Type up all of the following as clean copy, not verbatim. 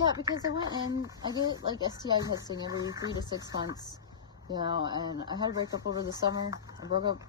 Yeah, because I went in, I get like STI testing every 3 to 6 months, you know, and I had to break up over the summer. I broke up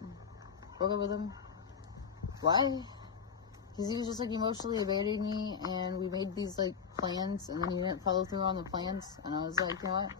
with him. Why? Because he was just like emotionally evading me, and we made these like plans, and then he didn't follow through on the plans, and I was like, you know what?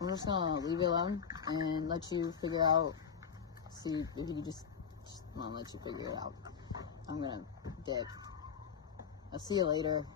I'm just gonna leave you alone and let you figure out, see if you just I'm gonna let you figure it out. I'm gonna dip. I'll see you later.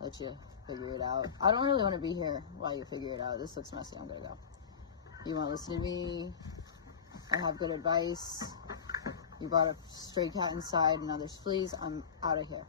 Let you figure it out. I don't really want to be here while you figure it out. This looks messy. I'm gonna go. You want to listen to me? I have good advice. You brought a stray cat inside and now there's fleas. I'm out of here.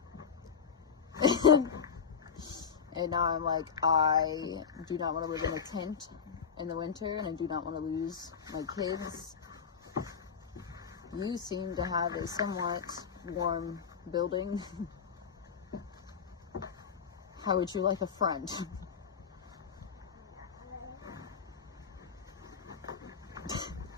And now I'm like, I do not want to live in a tent in the winter, and I do not want to lose my kids. You seem to have a somewhat warm building. How would you like a friend?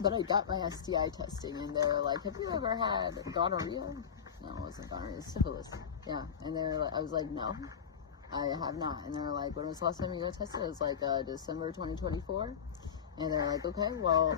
But I got my STI testing, and they were like, have you ever had gonorrhea? No, it wasn't gonorrhea, it was syphilis. Yeah, and they were like, I was like, no, I have not. And they were like, when was the last time you got tested? It was like December 2024. And they're like, okay, well,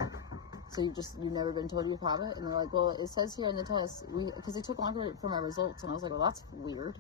so you've never been told you have it? And they're like, well, it says here in the test, because they took longer for my results, and I was like, well, that's weird.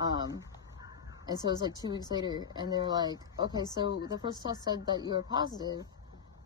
And so it was like 2 weeks later, and they were like, okay, so the first test said that you were positive,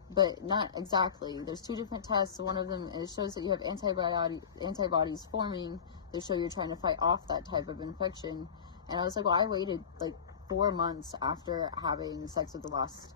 but not exactly. There's 2 different tests. One of them, it shows that you have antibodies forming. They show you're trying to fight off that type of infection. And I was like, well, I waited like 4 months after having sex with the last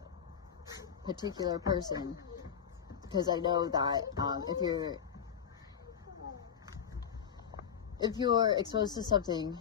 particular person, because I know that if you're exposed to something,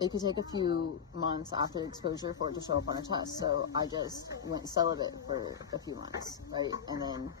it could take a few months after exposure for it to show up on a test. So I just went celibate for a few months, right? And then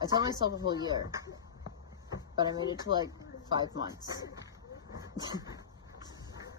I told myself a whole year, but I made it to like 5 months,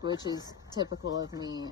which is typical of me.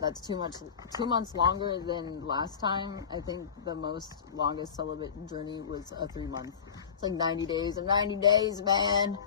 That's 2 months longer than last time. I think the most longest celibate journey was a 3-month. It's like 90 days. I'm 90 days, man.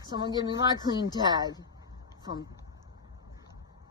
Someone give me my clean tag from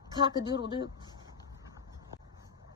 cock-a-doodle-doo.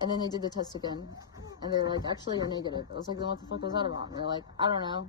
And then they did the test again, and they're like, actually, you're negative. I was like, then what the fuck was that about? And they're like, I don't know.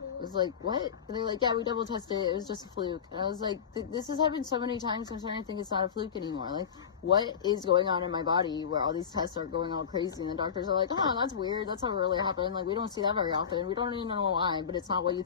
I was like, what? And they're like, yeah, we double tested it. It was just a fluke. And I was like, this has happened so many times, I'm starting to think it's not a fluke anymore. Like, what is going on in my body where all these tests are going all crazy, and the doctors are like, oh, that's weird. That's not really happened. Like, we don't see that very often. We don't even know why, but it's not what you think.